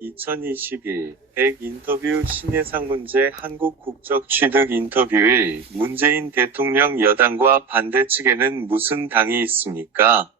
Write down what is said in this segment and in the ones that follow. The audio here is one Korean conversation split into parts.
2021 100 인터뷰 신예상 문제 한국 국적 취득 인터뷰 1. 문재인 대통령 여당과 반대 측에는 무슨 당이 있습니까?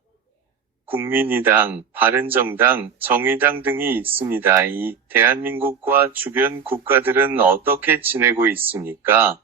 국민의당, 바른정당, 정의당 등이 있습니다. 2. 대한민국과 주변 국가들은 어떻게 지내고 있습니까?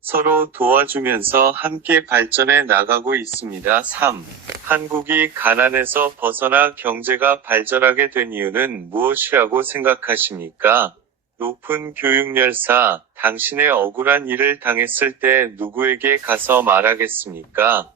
서로 도와주면서 함께 발전해 나가고 있습니다. 3. 한국이 가난에서 벗어나 경제가 발전하게 된 이유는 무엇이라고 생각하십니까? 높은 교육열사, 당신의 억울한 일을 당했을 때 누구에게 가서 말하겠습니까?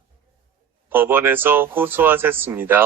법원에서 호소하셨습니다.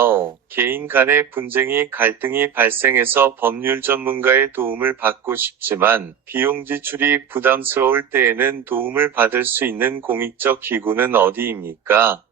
개인 간의 분쟁이 갈등이 발생해서 법률 전문가의 도움을 받고 싶지만 비용 지출이 부담스러울 때에는 도움을 받을 수 있는 공익적 기구는 어디입니까?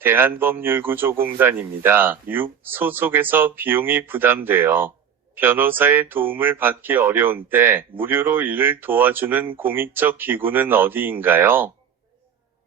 대한법률구조공단입니다. 6. 소속에서 비용이 부담되어 변호사의 도움을 받기 어려운 때 무료로 일을 도와주는 공익적 기구는 어디인가요?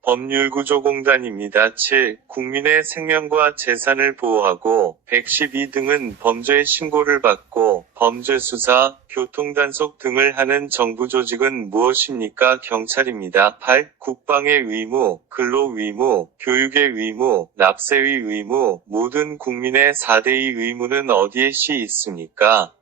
법률구조공단입니다. 7. 국민의 생명과 재산을 보호하고 112 등은 범죄 신고를 받고 범죄 수사, 교통단속 등을 하는 정부 조직은 무엇입니까? 경찰입니다. 8. 국방의 의무, 근로 의무, 교육의 의무, 납세의 의무, 모든 국민의 4대의 의무는 어디에 있습니까?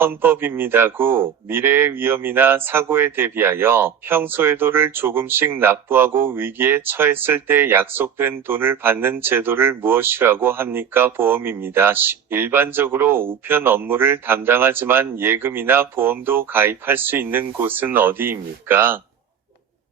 헌법입니다. 9. 미래의 위험이나 사고에 대비하여 평소에도를 조금씩 납부하고 위기에 처했을 때 약속된 돈을 받는 제도를 무엇이라고 합니까? 보험입니다. 10. 일반적으로 우편 업무를 담당하지만 예금이나 보험도 가입할 수 있는 곳은 어디입니까?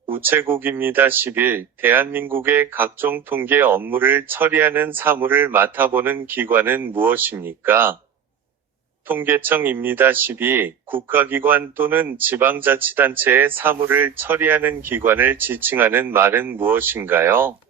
우체국입니다. 11. 대한민국의 각종 통계 업무를 처리하는 사무를 맡아보는 기관은 무엇입니까? 통계청입니다. 12. 국가기관 또는 지방자치단체의 사무를 처리하는 기관을 지칭하는 말은 무엇인가요?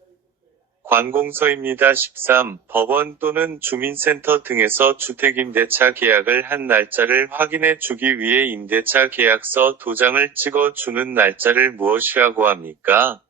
관공서입니다. 13. 법원 또는 주민센터 등에서 주택임대차 계약을 한 날짜를 확인해 주기 위해 임대차 계약서 도장을 찍어 주는 날짜를 무엇이라고 합니까?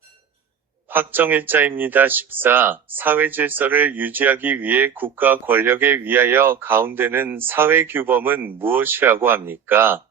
확정일자입니다. 14. 사회질서를 유지하기 위해 국가 권력에 의하여 가운데는 사회규범은 무엇이라고 합니까?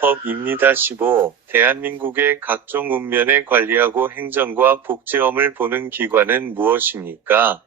법입니다. 15. 대한민국의 각종 읍면에 관리하고 행정과 복지험을 보는 기관은 무엇입니까?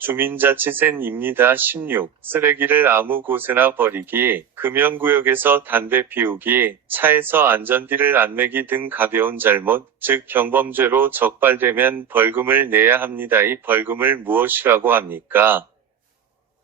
주민자치센입니다. 16. 쓰레기를 아무 곳에나 버리기, 금연구역에서 담배 피우기, 차에서 안전띠를 안 매기 등 가벼운 잘못, 즉 경범죄로 적발되면 벌금을 내야 합니다. 이 벌금을 무엇이라고 합니까?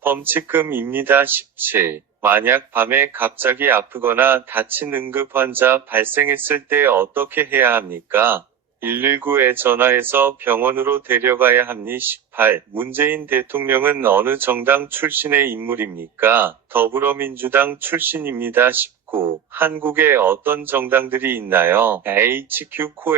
범칙금입니다. 17. 만약 밤에 갑자기 아프거나 다친 응급환자 발생했을 때 어떻게 해야 합니까? 119에 전화해서 병원으로 데려가야 합니? 18. 문재인 대통령은 어느 정당 출신의 인물입니까? 더불어민주당 출신입니다. 19. 한국에 어떤 정당들이 있나요? HQ, 코,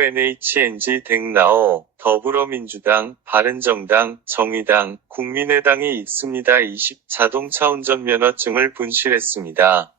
NHNG, 댕나오, 더불어민주당, 바른정당, 정의당, 국민의당이 있습니다. 20. 자동차 운전면허증을 분실했습니다.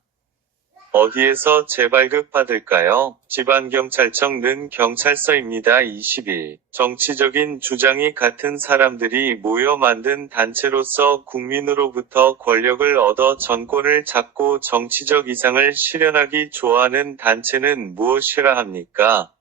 어디에서 재발급 받을까요? 지방경찰청는 경찰서입니다. 21. 정치적인 주장이 같은 사람들이 모여 만든 단체로서 국민으로부터 권력을 얻어 정권을 잡고 정치적 이상을 실현하기 좋아하는 단체는 무엇이라 합니까?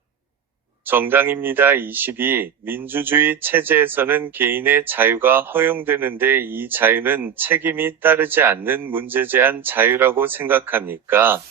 정당입니다. 22. 민주주의 체제에서는 개인의 자유가 허용되는데 이 자유는 책임이 따르지 않는 문제 제한 자유라고 생각합니까?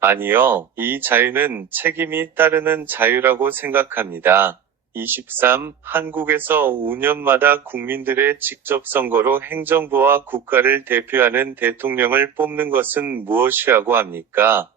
아니요. 이 자유는 책임이 따르는 자유라고 생각합니다. 23. 한국에서 5년마다 국민들의 직접 선거로 행정부와 국가를 대표하는 대통령을 뽑는 것은 무엇이라고 합니까?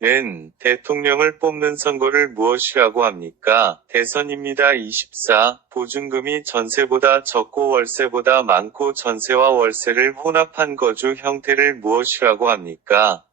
는 대통령을 뽑는 선거를 무엇이라고 합니까? 대선입니다. 24. 보증금이 전세보다 적고 월세보다 많고 전세와 월세를 혼합한 거주 형태를 무엇이라고 합니까?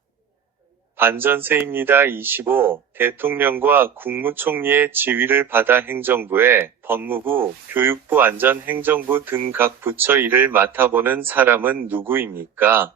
반전세입니다. 25. 대통령과 국무총리의 지위를 받아 행정부에 법무부, 교육부, 안전행정부 등 각 부처 일을 맡아보는 사람은 누구입니까?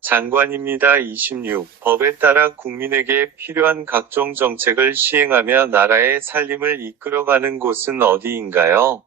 장관입니다. 26. 법에 따라 국민에게 필요한 각종 정책을 시행하며 나라의 살림을 이끌어가는 곳은 어디인가요?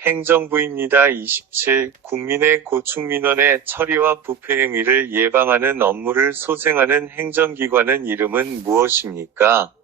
행정부입니다. 27. 국민의 고충민원의 처리와 부패 행위를 예방하는 업무를 소생하는 행정기관은 이름은 무엇입니까?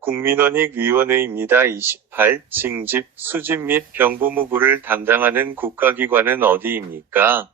국민원익위원회입니다. 28. 징집, 수집 및 병무부를 담당하는 국가기관은 어디입니까?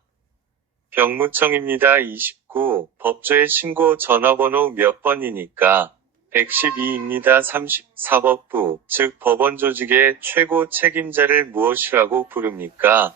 병무청입니다. 29. 법조의 신고 전화번호 몇 번이니까? 112입니다. 30. 사법부, 즉 법원조직의 최고 책임자를 무엇이라고 부릅니까?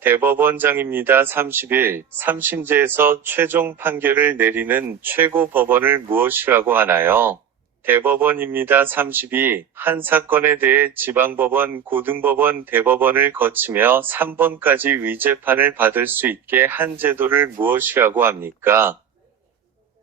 대법원장입니다. 31. 3심제에서 최종 판결을 내리는 최고 법원을 무엇이라고 하나요? 대법원입니다. 32. 한 사건에 대해 지방법원, 고등법원, 대법원을 거치며 3번까지 위재판을 받을 수 있게 한 제도를 무엇이라고 합니까?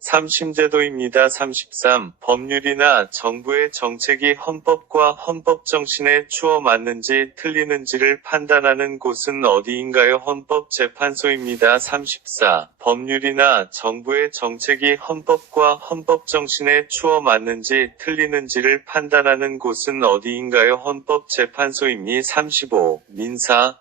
3심제도입니다. 33. 법률이나 정부의 정책이 헌법과 헌법 정신에 추워 맞는지 틀리는지를 판단하는 곳은 어디인가요? 헌법재판소입니다. 34. 법률이나 정부의 정책이 헌법과 헌법 정신에 추워 맞는지 틀리는지를 판단하는 곳은 어디인가요? 헌법재판소입니다. 35. 민사,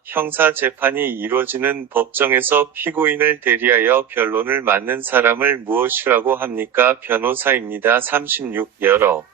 형사 재판이 이루어지는 법정에서 피고인을 대리하여 변론을 맡는 사람을 무엇이라고 합니까? 변호사입니다. 36. 여러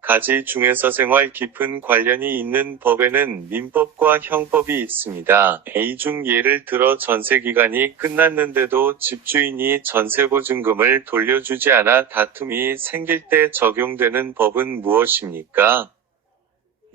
가지 중에서 생활 깊은 관련이 있는 법에는 민법과 형법이 있습니다. 이 중 예를 들어 전세기간이 끝났는데도 집주인이 전세보증금을 돌려주지 않아 다툼이 생길 때 적용되는 법은 무엇입니까?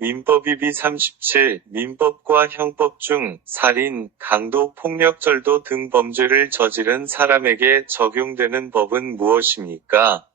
민법입니다. 37. 민법과 형법 중 살인, 강도, 폭력, 절도 등 범죄를 저지른 사람에게 적용되는 법은 무엇입니까?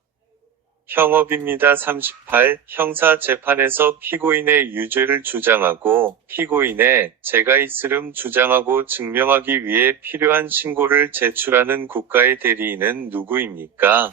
형업입니다. 38. 형사 재판에서 피고인의 유죄를 주장하고 피고인의 죄가 있음을 주장하고 증명하기 위해 필요한 신고를 제출하는 국가의 대리인은 누구입니까?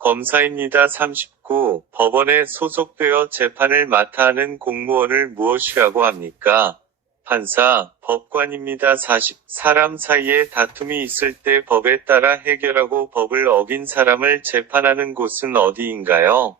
검사입니다. 39. 법원에 소속되어 재판을 맡아 하는 공무원을 무엇이라고 합니까? 판사, 법관입니다. 40. 사람 사이에 다툼이 있을 때 법에 따라 해결하고 법을 어긴 사람을 재판하는 곳은 어디인가요?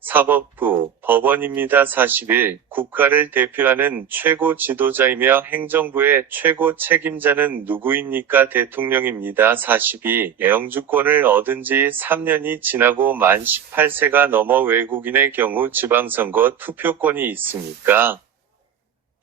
사법부, 법원입니다. 41. 국가를 대표하는 최고 지도자이며 행정부의 최고 책임자는 누구입니까? 대통령입니다. 42. 영주권을 얻은 지 3년이 지나고 만 18세가 넘어 외국인의 경우 지방선거 투표권이 있습니까?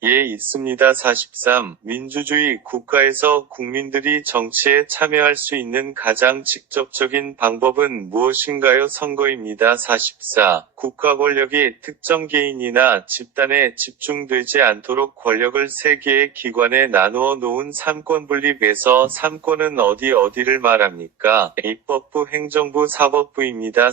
예, 있습니다. 43. 민주주의 국가에서 국민들이 정치에 참여할 수 있는 가장 직접적인 방법은 무엇인가요? 선거입니다. 44. 국가 권력이 특정 개인이나 집단에 집중되지 않도록 권력을 세 개의 기관에 나누어 놓은 삼권분립에서 삼권은 어디를 말합니까? 입법부, 행정부, 사법부입니다.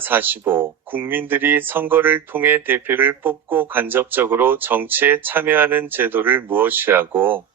45. 국민들이 선거를 통해 대표를 뽑고 간접적으로 정치에 참여하는 제도를 무엇이라고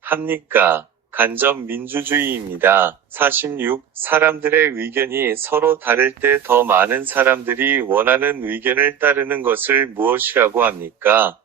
합니까? 간접 민주주의입니다. 46. 사람들의 의견이 서로 다를 때 더 많은 사람들이 원하는 의견을 따르는 것을 무엇이라고 합니까?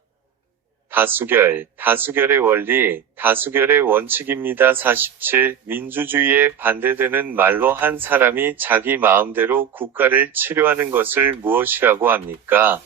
다수결, 다수결의 원리, 다수결의 원칙입니다. 47. 민주주의에 반대되는 말로 한 사람이 자기 마음대로 국가를 치료하는 것을 무엇이라고 합니까?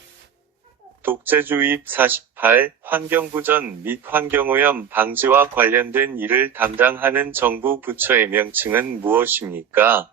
독재주의. 48. 환경부전 및 환경오염 방지와 관련된 일을 담당하는 정부 부처의 명칭은 무엇입니까?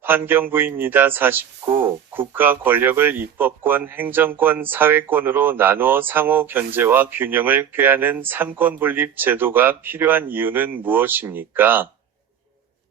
환경부입니다. 49. 국가 권력을 입법권, 행정권, 사회권으로 나누어 상호 견제와 균형을 꾀하는 삼권분립 제도가 필요한 이유는 무엇입니까?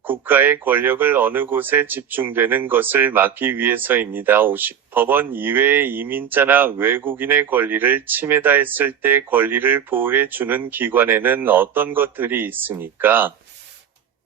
국가의 권력을 어느 곳에 집중되는 것을 막기 위해서입니다. 50. 법원 이외의 이민자나 외국인의 권리를 침해다했을 때 권리를 보호해 주는 기관에는 어떤 것들이 있습니까?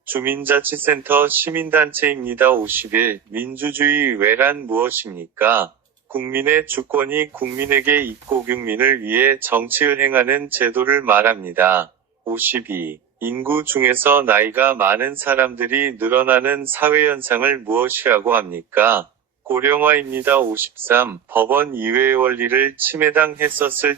주민자치센터, 시민단체입니다. 51. 민주주의 외란 무엇입니까? 국민의 주권이 국민에게 있고 국민을 위해 정치를 행하는 제도를 말합니다. 52. 인구 중에서 나이가 많은 사람들이 늘어나는 사회현상을 무엇이라고 합니까? 고령화입니다. 53. 법원 이외의 원리를 침해당했었을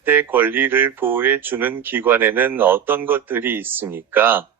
때 권리를 보호해 주는 기관에는 어떤 것들이 있습니까?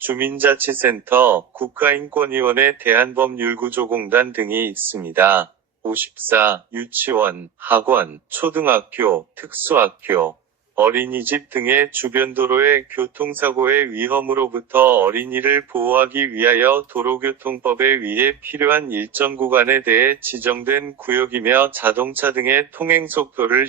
주민자치센터, 국가인권위원회, 대한법률구조공단 등이 있습니다. 54. 유치원, 학원, 초등학교, 특수학교, 어린이집 등의 주변 도로의 교통사고의 위험으로부터 어린이를 보호하기 위하여 도로교통법에 의해 필요한 일정 구간에 대해 지정된 구역이며 자동차 등의 통행속도를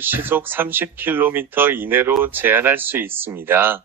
시속 30km 이내로 제한할 수 있습니다.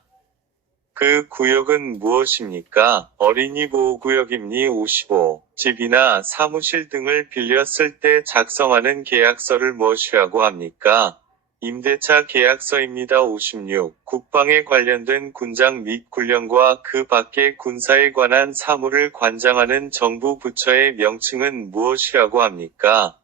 그 구역은 무엇입니까? 어린이 보호구역입니? 55. 집이나 사무실 등을 빌렸을 때 작성하는 계약서를 무엇이라고 합니까? 임대차 계약서입니다. 56. 국방에 관련된 군장 및 군령과 그 밖의 군사에 관한 사무를 관장하는 정부 부처의 명칭은 무엇이라고 합니까?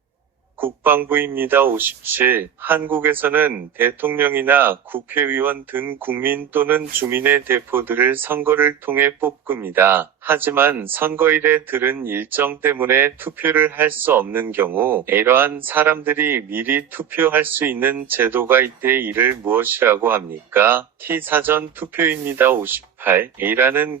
국방부입니다. 57. 한국에서는 대통령이나 국회의원 등 국민 또는 주민의 대표들을 선거를 통해 뽑습니다. 하지만 선거일에 들은 일정 때문에 투표를 할 수 없는 경우 이러한 사람들이 미리 투표할 수 있는 제도가 있대 이를 무엇이라고 합니까? T 사전 투표입니다. 58. A라는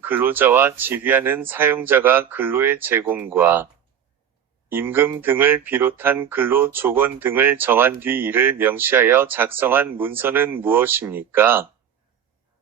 근로자와 지휘하는 사용자가 근로의 제공과 임금 등을 비롯한 근로 조건 등을 정한 뒤 이를 명시하여 작성한 문서는 무엇입니까?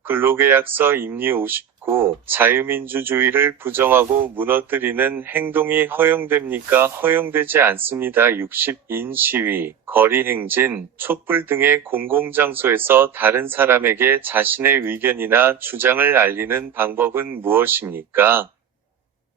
근로계약서 임니. 59. 자유민주주의를 부정하고 무너뜨리는 행동이 허용됩니까? 허용되지 않습니다. 60. 인시위, 거리행진, 촛불 등의 공공장소에서 다른 사람에게 자신의 의견이나 주장을 알리는 방법은 무엇입니까?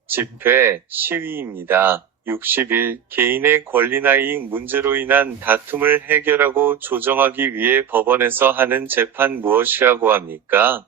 집회, 시위입니다. 61. 개인의 권리나 이익 문제로 인한 다툼을 해결하고 조정하기 위해 법원에서 하는 재판 무엇이라고 합니까?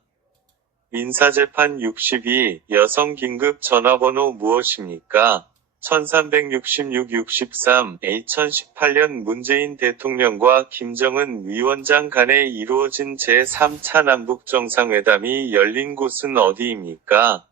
민사재판. 62. 여성 긴급 전화번호 무엇입니까? 1366. 63. 2018년 문재인 대통령과 김정은 위원장 간에 이루어진 제3차 남북정상회담이 열린 곳은 어디입니까?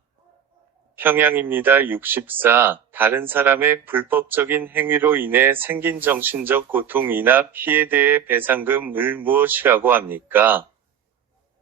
평양입니다. 64. 다른 사람의 불법적인 행위로 인해 생긴 정신적 고통이나 피해에 대해 배상금을 무엇이라고 합니까?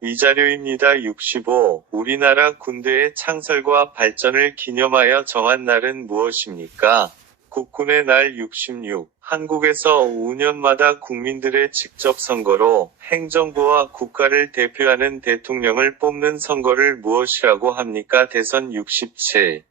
위자료입니다. 65. 우리나라 군대의 창설과 발전을 기념하여 정한 날은 무엇입니까? 국군의 날. 66. 한국에서 5년마다 국민들의 직접 선거로 행정부와 국가를 대표하는 대통령을 뽑는 선거를 무엇이라고 합니까? 대선. 67.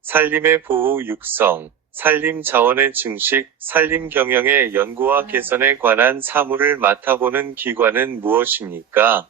산림의 보호 육성, 산림 자원의 증식, 산림 경영의 연구와 개선에 관한 사무를 맡아보는 기관은 무엇입니까?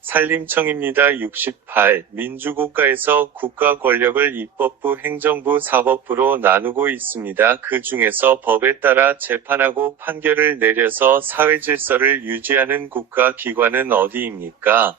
산림청입니다. 68. 민주국가에서 국가 권력을 입법부, 행정부, 사법부로 나누고 있습니다. 그 중에서 법에 따라 재판하고 판결을 내려서 사회질서를 유지하는 국가기관은 어디입니까?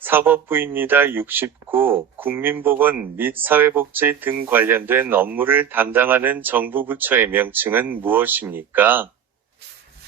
사법부입니다. 69. 국민보건 및 사회복지 등 관련된 업무를 담당하는 정부 부처의 명칭은 무엇입니까?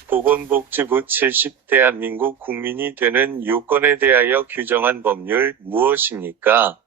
보건복지부. 70. 대한민국 국민이 되는 요건에 대하여 규정한 법률 무엇입니까?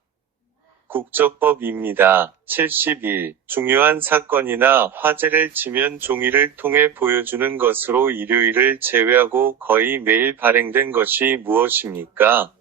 국적법입니다. 71. 중요한 사건이나 화제를 지면 종이를 통해 보여주는 것으로 일요일을 제외하고 거의 매일 발행된 것이 무엇입니까?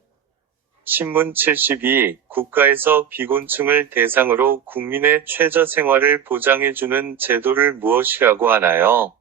신문. 72. 국가에서 비곤층을 대상으로 국민의 최저생활을 보장해주는 제도를 무엇이라고 하나요?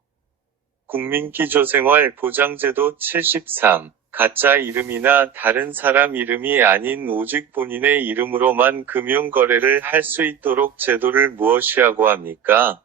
국민기초생활보장제도. 73. 가짜 이름이나 다른 사람 이름이 아닌 오직 본인의 이름으로만 금융거래를 할 수 있도록 제도를 무엇이라고 합니까?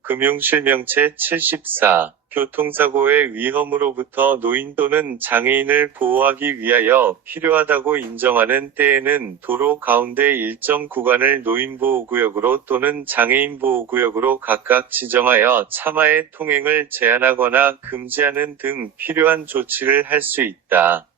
금융실명제. 74. 교통사고의 위험으로부터 노인 또는 장애인을 보호하기 위하여 필요하다고 인정하는 때에는 도로 가운데 일정 구간을 노인보호구역으로 또는 장애인보호구역으로 각각 지정하여 차마의 통행을 제한하거나 금지하는 등 필요한 조치를 할 수 있다.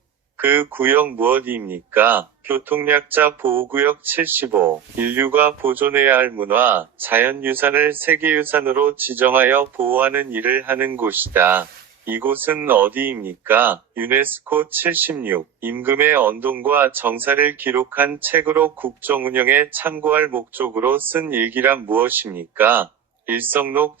그 구역 무엇입니까? 교통약자 보호구역. 75. 인류가 보존해야 할 문화, 자연유산을 세계유산으로 지정하여 보호하는 일을 하는 곳이다. 이곳은 어디입니까? 유네스코. 76. 임금의 언동과 정사를 기록한 책으로 국정운영에 참고할 목적으로 쓴 일기란 무엇입니까? 일성록.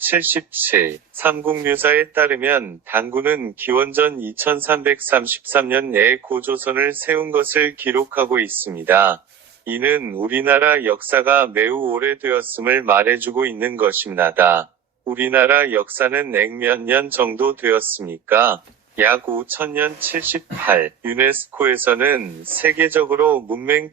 77. 삼국유사에 따르면 단군은 기원전 2333년에 고조선을 세운 것을 기록하고 있습니다. 이는 우리나라 역사가 매우 오래되었음을 말해주고 있는 것입니다. 우리나라 역사는 액 몇 년 정도 되었습니까? 약 5천년 78. 유네스코에서는 세계적으로 문맹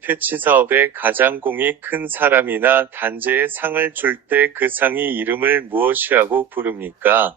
퇴치 사업에 가장 공이 큰 사람이나 단체에 상을 줄 때 그 상이 이름을 무엇이라고 부릅니까?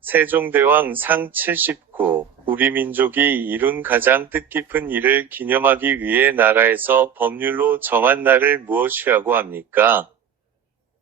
세종대왕 상 79. 우리 민족이 이룬 가장 뜻깊은 일을 기념하기 위해 나라에서 법률로 정한 날을 무엇이라고 합니까?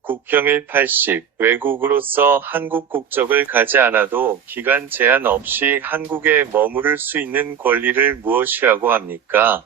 국경일 80. 외국으로서 한국 국적을 가지 않아도 기간 제한 없이 한국에 머무를 수 있는 권리를 무엇이라고 합니까?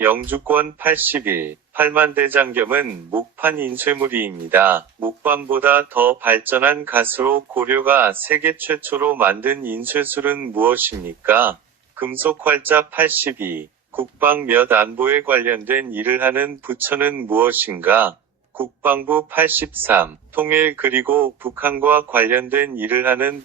영주권 81. 팔만대장경은 목판 인쇄물이입니다. 목판보다 더 발전한 가스로 고려가 세계 최초로 만든 인쇄술은 무엇입니까? 금속 활자 82. 국방 및 안보에 관련된 일을 하는 부처는 무엇인가? 국방부 83. 통일 그리고 북한과 관련된 일을 하는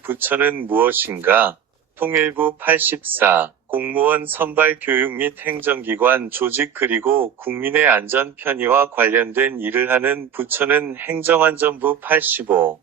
부처는 무엇인가? 통일부 84. 공무원 선발 교육 및 행정기관 조직 그리고 국민의 안전 편의와 관련된 일을 하는 부처는 행정안전부 85.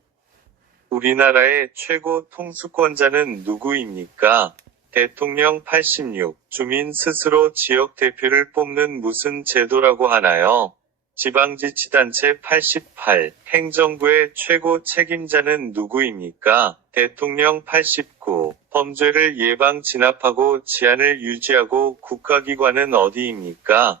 우리나라의 최고 통수권자는 누구입니까? 대통령 86. 주민 스스로 지역 대표를 뽑는 무슨 제도라고 하나요? 지방자치단체 88. 행정부의 최고 책임자는 누구입니까? 대통령 89. 범죄를 예방 진압하고治安을 유지하고 국가기관은 어디입니까?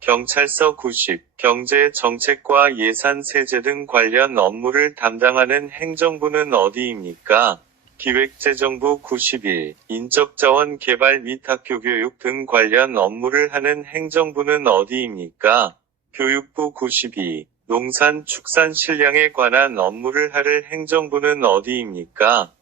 경찰서 90. 경제 정책과 예산 세제 등 관련 업무를 담당하는 행정부는 어디입니까? 기획재정부 91. 인적자원 개발 및 학교교육 등 관련 업무를 하는 행정부는 어디입니까? 교육부 92. 농산축산식량에 관한 업무를 할 행정부는 어디입니까?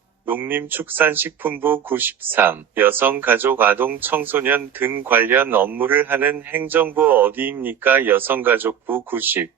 농림축산식품부 93. 여성가족 아동 청소년 등 관련 업무를 하는 행정부 어디입니까? 여성가족부 90.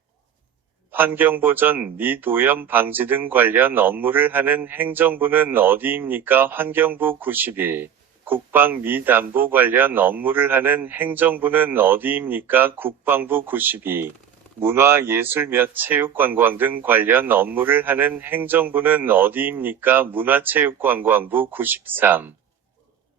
환경보전 및 오염 방지 등 관련 업무를 하는 행정부는 어디입니까? 환경부 91. 국방 및 안보 관련 업무를 하는 행정부는 어디입니까? 국방부 92. 문화 예술 및 체육관광 등 관련 업무를 하는 행정부는 어디입니까? 문화체육관광부 93.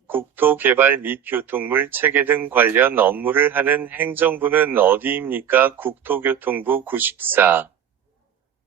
국토개발 및 교통물 체계 등 관련 업무를 하는 행정부는 어디입니까? 국토교통부 94.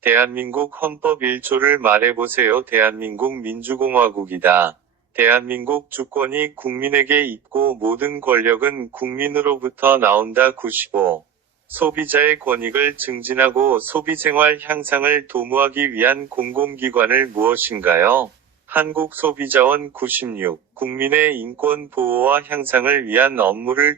대한민국 헌법 1조를 말해보세요. 대한민국 민주공화국이다. 대한민국 주권이 국민에게 있고 모든 권력은 국민으로부터 나온다. 95. 소비자의 권익을 증진하고 소비생활 향상을 도모하기 위한 공공기관을 무엇인가요? 한국소비자원 96. 국민의 인권 보호와 향상을 위한 업무를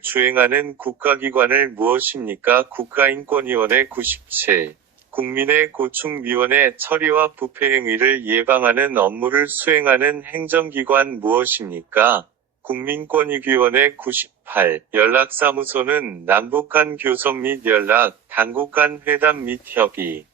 주행하는 국가기관을 무엇입니까? 국가인권위원회 97. 국민의 고충미원의 처리와 부패행위를 예방하는 업무를 수행하는 행정기관 무엇입니까? 국민권익위원회 98. 연락사무소는 남북 간 교섭 및 연락, 당국 간 회담 및 협의,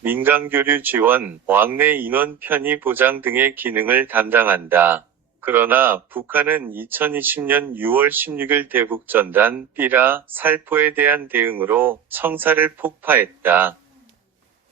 민간교류 지원, 왕래 인원 편의 보장 등의 기능을 담당한다. 그러나 북한은 2020년 6월 16일 대북전단 삐라 살포에 대한 대응으로 청사를 폭파했다.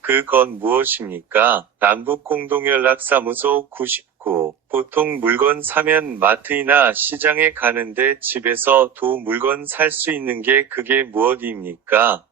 그건 무엇입니까? 남북공동연락사무소 99. 보통 물건 사면 마트이나 시장에 가는데 집에서 도 물건 살 수 있는 게 그게 무엇입니까?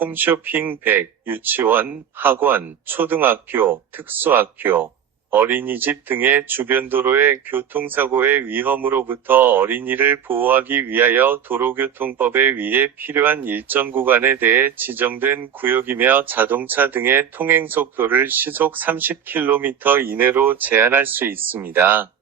홈쇼핑 100. 유치원, 학원, 초등학교, 특수학교, 어린이집 등의 주변 도로의 교통사고의 위험으로부터 어린이를 보호하기 위하여 도로교통법에 의해 필요한 일정 구간에 대해 지정된 구역이며 자동차 등의 통행속도를 시속 30km 이내로 제한할 수 있습니다.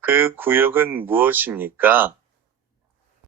그 구역은 무엇입니까?